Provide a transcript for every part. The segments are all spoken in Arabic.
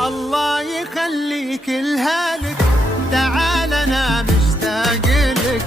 الله يخليك الهالك، تعال انا مشتاق لك.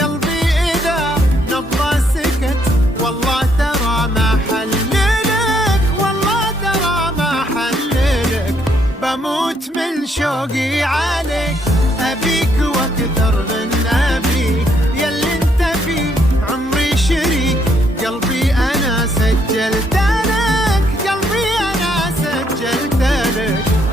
قلبي اذا نبضه سكت والله ترى ما حللك، والله ترى ما حللك. بموت من شوقي عليك، ابيك واكثر من